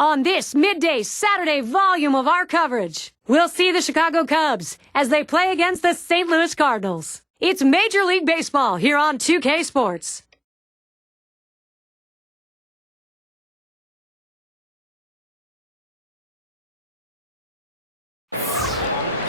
On this midday Saturday volume of our coverage, we'll see the Chicago Cubs as they play against the St. Louis Cardinals. It's Major League Baseball here on 2K Sports.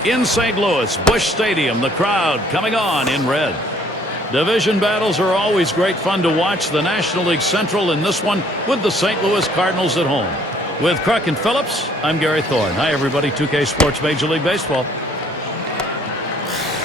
In St. Louis, Busch Stadium, the crowd coming on in red. Division battles are always great fun to watch. The National League Central in this one with the St. Louis Cardinals at home. With Clark and Phillips, I'm Gary Thorne. Hi, everybody. 2K Sports Major League Baseball.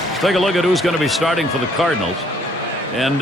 Let's take a look at who's going to be starting for the Cardinals. And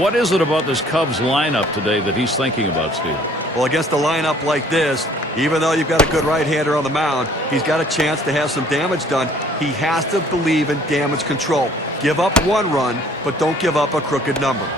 what is it about this Cubs lineup today that he's thinking about, Steve? Well, against a lineup like this, even though you've got a good right-hander on the mound, he's got a chance to have some damage done. He has to believe in damage control. Give up one run, but don't give up a crooked number.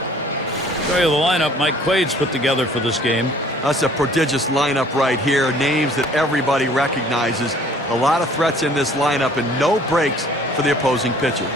Show you the lineup Mike Quade's put together for this game. That's a prodigious lineup right here. Names that everybody recognizes. A lot of threats in this lineup and no breaks for the opposing pitcher.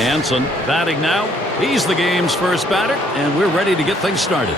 Hanson batting now. He's the game's first batter, and we're ready to get things started.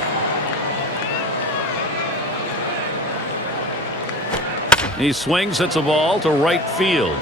He swings, hits a ball to right field.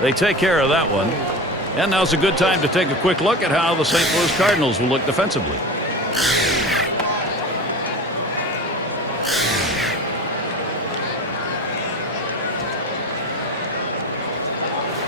They take care of that one. And now's a good time to take a quick look at how the St. Louis Cardinals will look defensively.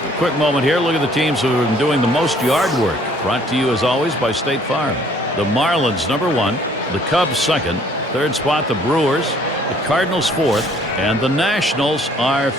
A quick moment here. Look at the teams who have been doing the most yard work. Brought to you as always by State Farm. The Marlins #1, the Cubs 2nd, 3rd spot the Brewers, the Cardinals 4th, and the Nationals are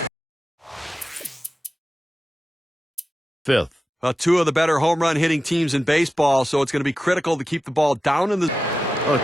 5th. Two of the better home run hitting teams in baseball, so it's going to be critical to keep the ball down in the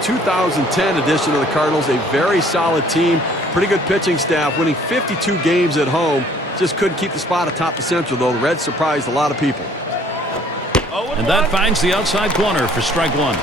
2010 edition of the Cardinals. A very solid team, pretty good pitching staff, winning 52 games at home. Just couldn't keep the spot atop the Central, though. The Reds surprised a lot of people. And that finds the outside corner for strike one.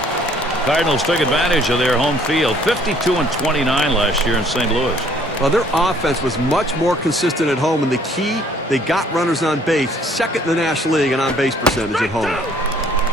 Cardinals took advantage of their home field, 52-29 last year in St. Louis. Well, their offense was much more consistent at home, and the key, they got runners on base, second in the National League in on-base percentage at home.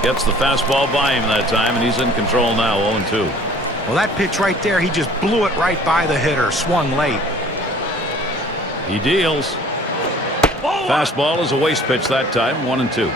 Gets the fastball by him that time, and he's in control now, 0-2. Well, that pitch right there, he just blew it right by the hitter, swung late. He deals. Fastball is a waste pitch that time, 1-2.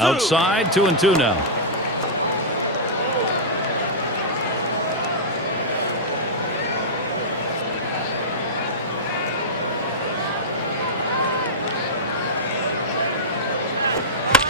Outside, 2-2 now.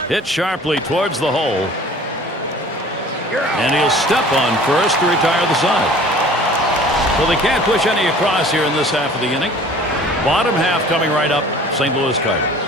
Hit sharply towards the hole. And he'll step on first to retire the side. So they can't push any across here in this half of the inning. Bottom half coming right up, St. Louis Cardinals.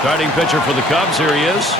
Starting pitcher for the Cubs, here he is.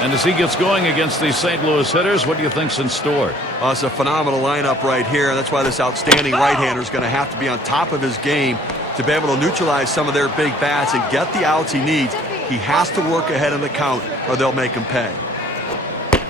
And as he gets going against these St. Louis hitters, what do you think's in store? It's a phenomenal lineup right here, and that's why this outstanding right-hander is going to have to be on top of his game to be able to neutralize some of their big bats and get the outs he needs. He has to work ahead in the count, or they'll make him pay.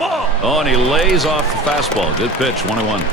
Oh, and he lays off the fastball. Good pitch, 1-1.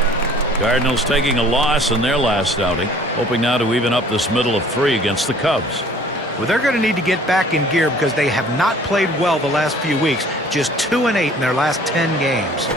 Cardinals taking a loss in their last outing, hoping now to even up this middle of 3 against the Cubs. Well, they're going to need to get back in gear because they have not played well the last few weeks. Just 2-8 in their last 10 games.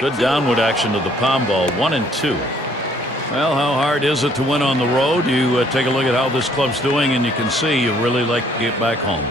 Good downward action to the palm ball, 1-2. Well, how hard is it to win on the road? You take a look at how this club's doing, and you can see you really like to get back home.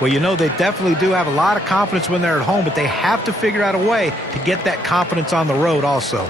Well, you know, they definitely do have a lot of confidence when they're at home, but they have to figure out a way to get that confidence on the road also.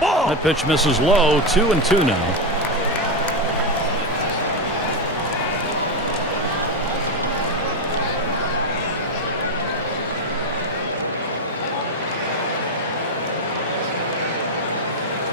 That pitch misses low, 2-2 now.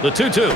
The 2-2.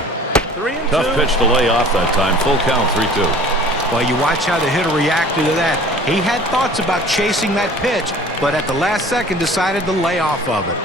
Tough pitch to lay off that time. Full count, 3-2. Well, you watch how the hitter reacted to that. He had thoughts about chasing that pitch, but at the last second decided to lay off of it.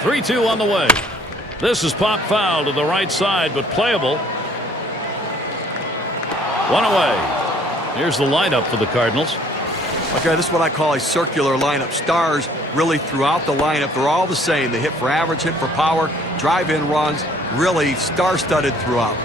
3-2 on the way. This is pop foul to the right side, but playable. One away. Here's the lineup for the Cardinals. Okay, this is what I call a circular lineup. Stars really throughout the lineup. They're all the same. They hit for average, hit for power, drive-in runs, really star-studded throughout.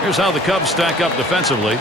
Here's how the Cubs stack up defensively.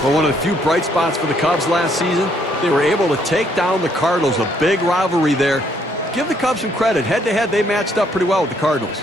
Well, one of the few bright spots for the Cubs last season, they were able to take down the Cardinals, a big rivalry there. Give the Cubs some credit. Head-to-head, they matched up pretty well with the Cardinals.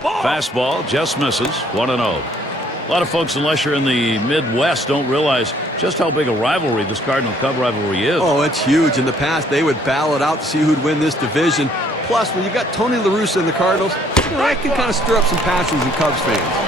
Fastball just misses, 1-0. A lot of folks, unless you're in the Midwest, don't realize just how big a rivalry this Cardinal-Cub rivalry is. Oh, it's huge. In the past, they would battle it out to see who'd win this division. Plus, when you've got Tony La Russa and the Cardinals, that can kind of stir up some passions in Cubs fans.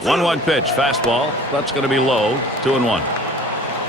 1-1 pitch, fastball. That's going to be low, 2-1.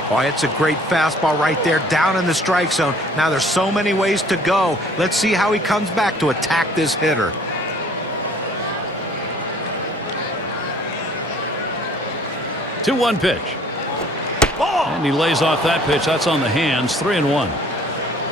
Oh, it's a great fastball right there, down in the strike zone. Now there's so many ways to go. Let's see how he comes back to attack this hitter. Two 2-1 pitch. And he lays off that pitch. That's on the hands, 3-1.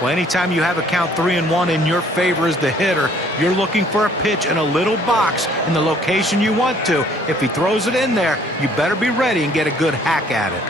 Well, anytime you have a count 3-1 in your favor as the hitter, you're looking for a pitch in a little box in the location you want to. If he throws it in there, you better be ready and get a good hack at it.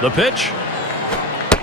The pitch.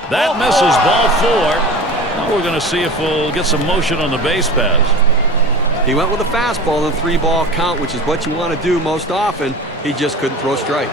That misses, ball 4. Now we're going to see if we'll get some motion on the base paths. He went with a fastball in a 3-ball count, which is what you want to do most often. He just couldn't throw strike.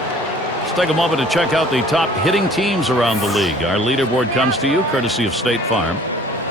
Let's take a moment to check out the top hitting teams around the league. Our leaderboard comes to you courtesy of State Farm.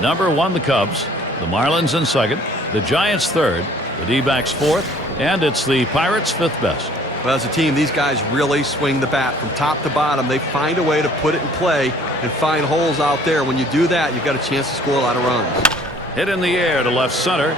Number 1, the Cubs. The Marlins in second. The Giants third. The D-backs fourth. And it's the Pirates fifth best. Well, as a team, these guys really swing the bat from top to bottom. They find a way to put it in play and find holes out there. When you do that, you've got a chance to score a lot of runs. Hit in the air to left center.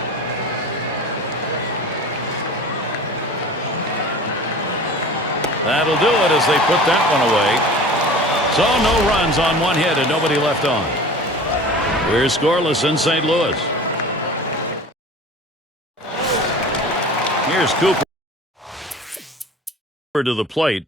That'll do it as they put that one away. So no runs on one hit and nobody left on. We're scoreless in St. Louis. Here's Cooper to the plate.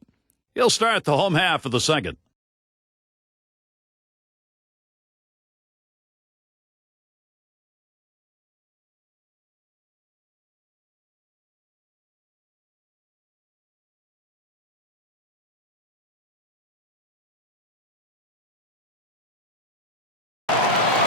He'll start the home half of the second.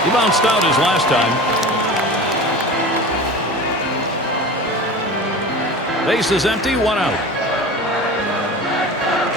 He bounced out his last time. Base is empty, 1 out.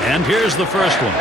And here's the first one.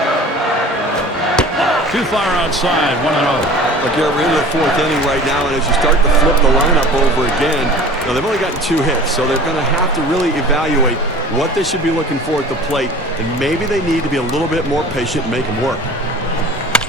Too far outside, 1-0. Look, we're into the 4th inning right now, and as you start to flip the lineup over again, now they've only gotten 2 hits, so they're going to have to really evaluate what they should be looking for at the plate, and maybe they need to be a little bit more patient and make them work.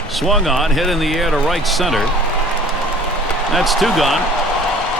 Swung on, hit in the air to right center. That's 2 gone.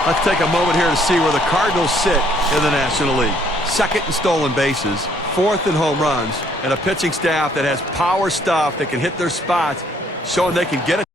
Let's take a moment here to see where the Cardinals sit in the National League. 2nd in stolen bases, 4th in home runs, and a pitching staff that has power stuff that can hit their spots, showing they can get it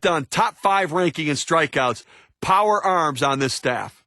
done. Top 5 ranking in strikeouts. Power arms on this staff.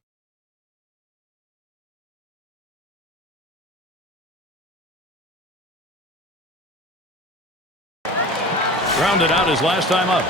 Grounded out his last time up.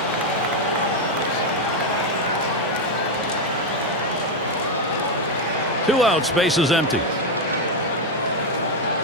Two outs, base is empty.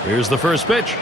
Here's the first pitch.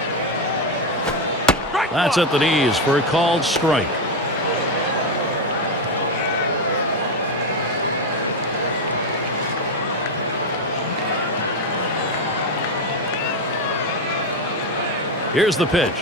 That's at the knees for a called strike. Here's the pitch.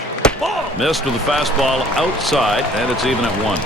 Missed with the fastball outside, and it's even at 1.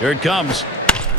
Here it comes.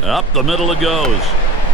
Up the middle it goes.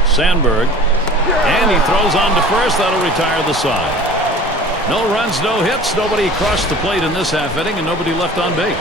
Sandberg. And he throws on to first. That'll retire the side. No runs, no hits. Nobody crossed the plate in this half inning, and nobody left on base.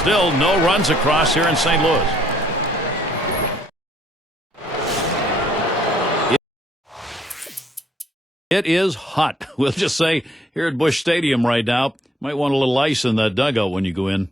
Still no runs across here in St. Louis. It is hot. We'll just say here at Busch Stadium right now. Might want a little ice in that dugout when you go in.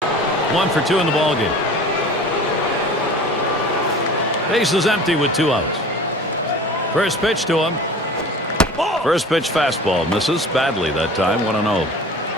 1 for 2 in the ballgame. Base is empty with 2 outs. First pitch to him. First pitch fastball. Misses badly that time. 1-0.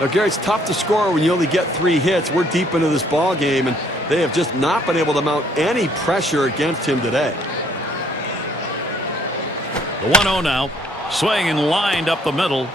Now, Gary, it's tough to score when you only get 3 hits. We're deep into this ball game, and they have just not been able to mount any pressure against him today. The 1-0 now. Swing and lined up the middle.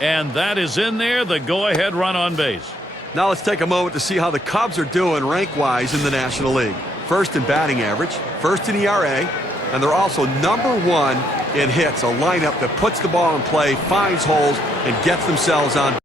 And that is in there. The go-ahead run on base. Now let's take a moment to see how the Cubs are doing rank-wise in the National League. First in batting average, first in ERA, and they're also #1 in hits, a lineup that puts the ball in play, finds holes, and gets themselves on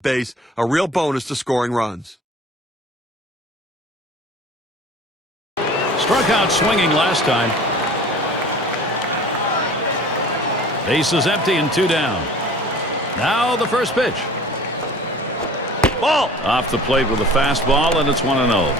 base, a real bonus to scoring runs. Struck out swinging last time. Base is empty and 2 down. Now the first pitch. Ball off the plate with a fastball, and it's 1-0.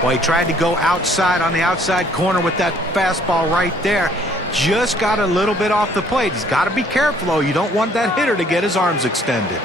Well, he tried to go outside on the outside corner with that fastball right there. Just got a little bit off the plate. He's got to be careful, though. You don't want that hitter to get his arms extended.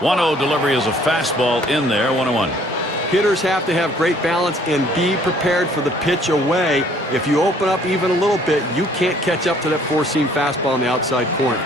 1-0 delivery is a fastball in there. 1-1. Hitters have to have great balance and be prepared for the pitch away. If you open up even a little bit, you can't catch up to that four-seam fastball in the outside corner.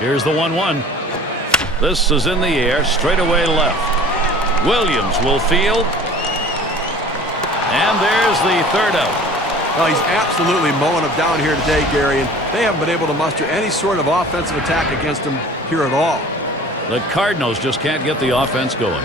Here's the 1-1. This is in the air, straight away left. Williams will field. And there's the third out. Well, he's absolutely mowing them down here today, Gary, and they haven't been able to muster any sort of offensive attack against him here at all. The Cardinals just can't get the offense going.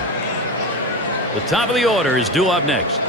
The top of the order is due up next.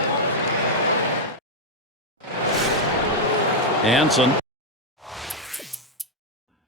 Hanson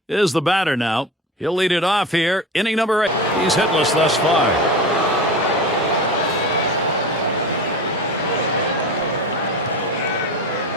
is the batter now. He'll lead it off here. Inning number 8. He's hitless thus far.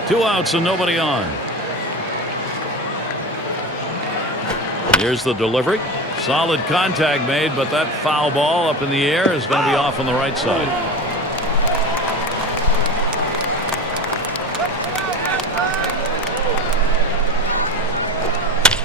Two outs and nobody on. Here's the delivery. Solid contact made, but that foul ball up in the air is going to be off on the right side.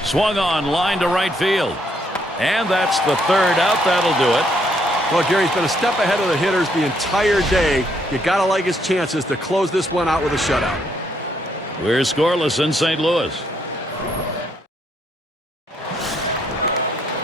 Swung on, line to right field. And that's the third out. That'll do it. Well, Gary's been a step ahead of the hitters the entire day. You got to like his chances to close this one out with a shutout. We're scoreless in St. Louis.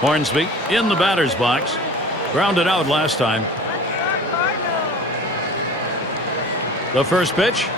Hornsby in the batter's box. Grounded out last time. The first pitch.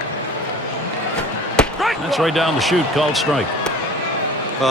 That's right down the chute, called strike.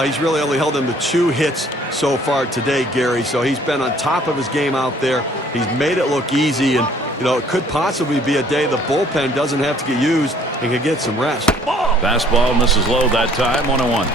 He's really only held him to 2 hits so far today, Gary, so he's been on top of his game out there. He's made it look easy, and, you know, it could possibly be a day the bullpen doesn't have to get used and can get some rest. Fastball misses low that time. 1-1.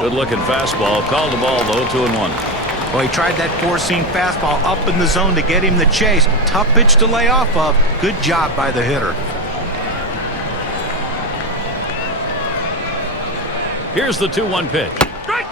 Good-looking fastball. Called the ball, though. 2-1. Well, he tried that four-seam fastball up in the zone to get him the chase. Tough pitch to lay off of. Good job by the hitter. Here's the 2-1 pitch.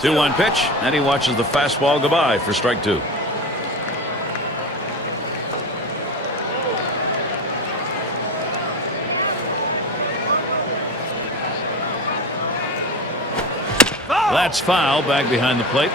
2-1 pitch, and he watches the fastball go by for strike 2. That's foul, back behind the plate.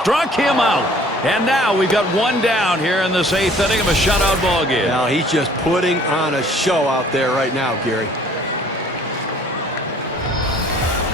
Struck him out. And now we've got 1 down here in this 8th inning of a shutout ball game. Now he's just putting on a show out there right now, Gary.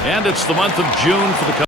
And it's the month of June for the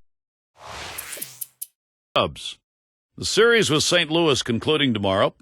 Cubs. The series with St. Louis concluding tomorrow.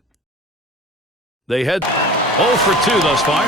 They head 0 for 2 thus far.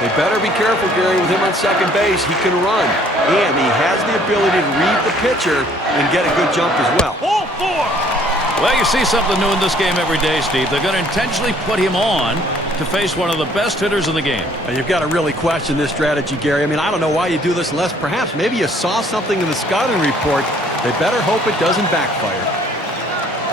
They better be careful, Gary, with him on second base. He can run, and he has the ability to read the pitcher and get a good jump as well. Well, you see something new in this game every day, Steve. They're going to intentionally put him on to face one of the best hitters in the game. You've got to really question this strategy, Gary. I mean, I don't know why you do this unless perhaps maybe you saw something in the scouting report. They better hope it doesn't backfire.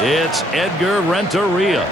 It's Edgar Renteria.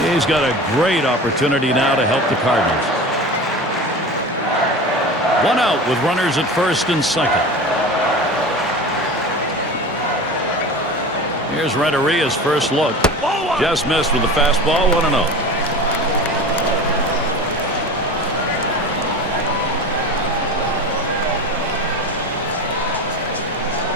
He's got a great opportunity now to help the Cardinals. One out with runners at first and second. Here's Renteria's first look. Just missed with the fastball, 1-0.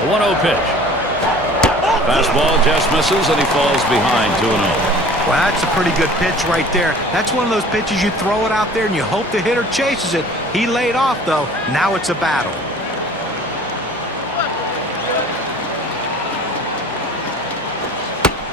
The 1-0 pitch. Fastball just misses, and he falls behind 2-0. Well, that's a pretty good pitch right there. That's one of those pitches you throw it out there and you hope the hitter chases it. He laid off, though. Now it's a battle.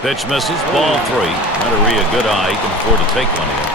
Pitch misses, ball 3. Renteria, good eye. He can afford to take one here.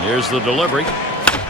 Here's the delivery.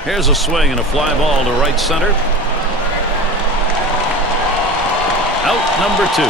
Here's a swing and a fly ball to right center. Out number 2.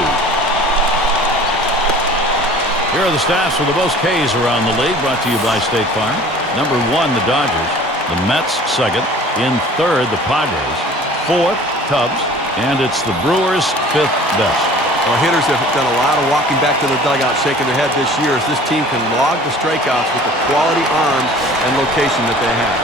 Here are the stats for the most Ks around the league, brought to you by State Farm. Number 1, the Dodgers. The Mets, second. In third, the Padres. Fourth, Cubs. And it's the Brewers' 5th best. Well, hitters have done a lot of walking back to the dugout, shaking their head this year as this team can log the strikeouts with the quality arms and location that they have.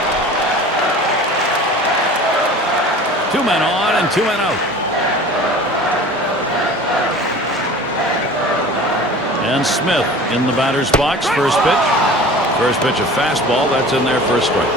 2 men on and 2 men out. And Smith in the batter's box. First pitch. First pitch, a fastball. That's in there for a strike.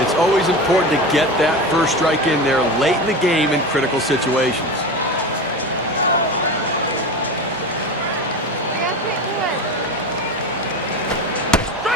It's always important to get that first strike in there late in the game in critical situations.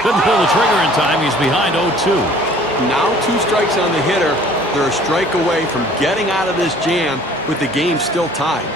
Couldn't pull the trigger in time. He's behind 0-2. Now 2 strikes on the hitter. They're a strike away from getting out of this jam with the game still tied.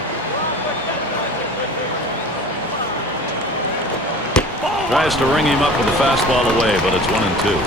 Tries to ring him up with the fastball away, but it's 1-2.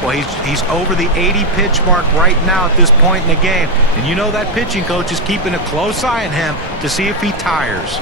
Well, he's over the 80 pitch mark right now at this point in the game. And you know that pitching coach is keeping a close eye on him to see if he tires.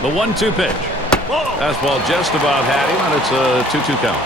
The 1-2 pitch. Fastball just about had him, and it's a 2-2 count.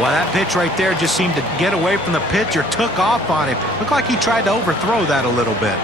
Well, that pitch right there just seemed to get away from the pitcher, took off on him. Looked like he tried to overthrow that a little bit.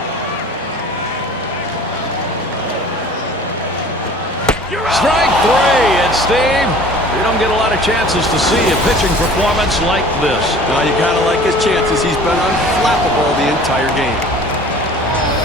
Strike 3, and Steve, you don't get a lot of chances to see a pitching performance like this. Now, you got to like his chances. He's been unflappable the entire game.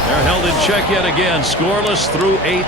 They're held in check yet again, scoreless through 8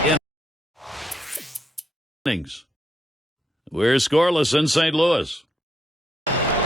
innings. We're scoreless in St. Louis.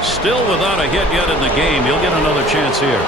Still without a hit yet in the game. You'll get another chance here.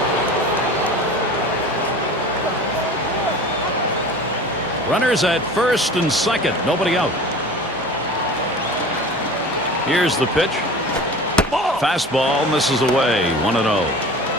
Runners at first and second. Nobody out. Here's the pitch. Fastball misses away. 1-0.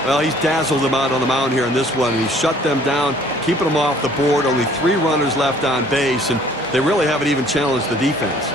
Well, he's dazzled them out on the mound here in this one. He shut them down, keeping them off the board. Only 3 runners left on base, and they really haven't even challenged the defense.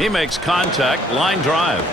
He makes contact. Line drive.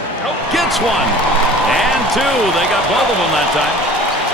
Gets 1. And 2. They got both of them that time.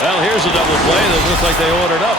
Well, here's a double play that looks like they ordered up.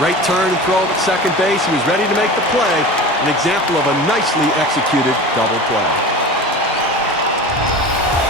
Great turn and throw at second base. He was ready to make the play. An example of a nicely executed double play.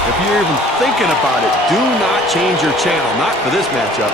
If you're even thinking about it, do not change your channel. Not for this matchup.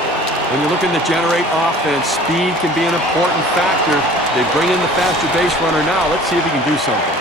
When you're looking to generate offense, speed can be an important factor. They bring in the faster base runner now. Let's see if he can do something.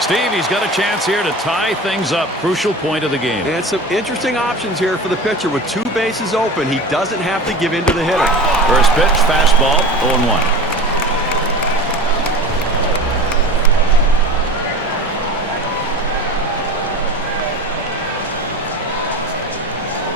Steve, he's got a chance here to tie things up. Crucial point of the game. And some interesting options here for the pitcher. With 2 bases open, he doesn't have to give in to the hitter. First pitch, fastball, 0-1.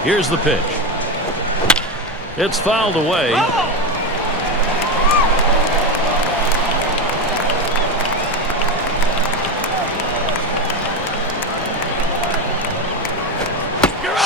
Here's the pitch. It's fouled away.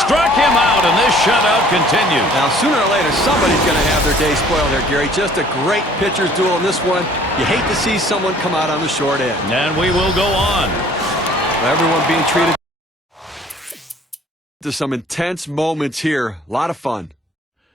Struck him out, and this shutout continues. Now, sooner or later, somebody's going to have their day spoiled here, Gary. Just a great pitcher's duel in this one. You hate to see someone come out on the short end. And we will go on. Everyone being treated to some intense moments here. A lot of fun.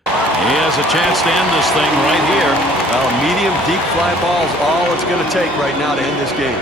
He has a chance to end this thing right here. Well, medium, deep fly ball is all it's going to take right now to end this game.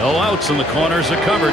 No outs, and the corners are covered.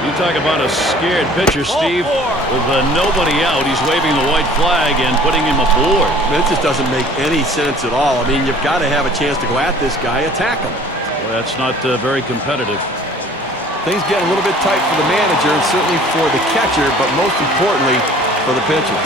You talk about a scared pitcher, Steve. With nobody out, he's waving the white flag and putting him aboard. It just doesn't make any sense at all. I mean, you've got to have a chance to go at this guy, attack him. Well, that's not very competitive. Things get a little bit tight for the manager and certainly for the catcher, but most importantly for the pitcher.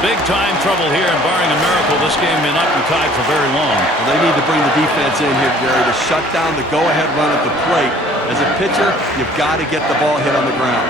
Big time trouble here, and barring a miracle, this game may not be tied for very long. Well, they need to bring the defense in here, Gary, to shut down the go-ahead run at the plate. As a pitcher, you've got to get the ball hit on the ground.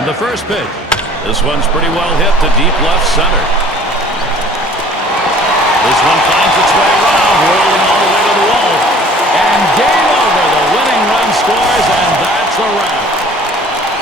And the first pitch. This one's pretty well hit to deep left center. This one finds its way around, rolling all the way to the wall. And game over. The winning run scores, and that's a wrap.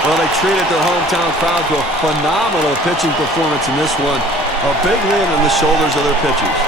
Well, they treated their hometown crowd to a phenomenal pitching performance in this one. A big win on the shoulders of their pitchers.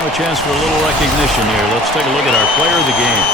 Now a chance for a little recognition here. Let's take a look at our player of the game.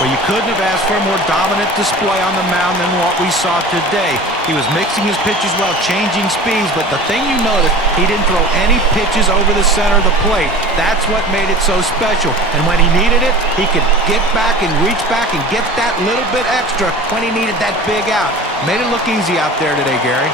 Well, you couldn't have asked for a more dominant display on the mound than what we saw today. He was mixing his pitches well, changing speeds, but the thing you noticed, he didn't throw any pitches over the center of the plate. That's what made it so special. And when he needed it, he could get back and reach back and get that little bit extra when he needed that big out. Made it look easy out there today, Gary.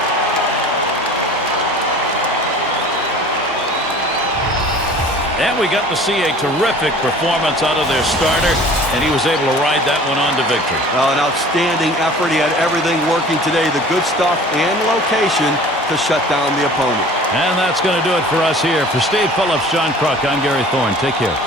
And we got to see a terrific performance out of their starter, and he was able to ride that one on to victory. An outstanding effort. He had everything working today, the good stuff and location to shut down the opponent. And that's going to do it for us here. For Steve Phillips, John Kruk, I'm Gary Thorne. Take care.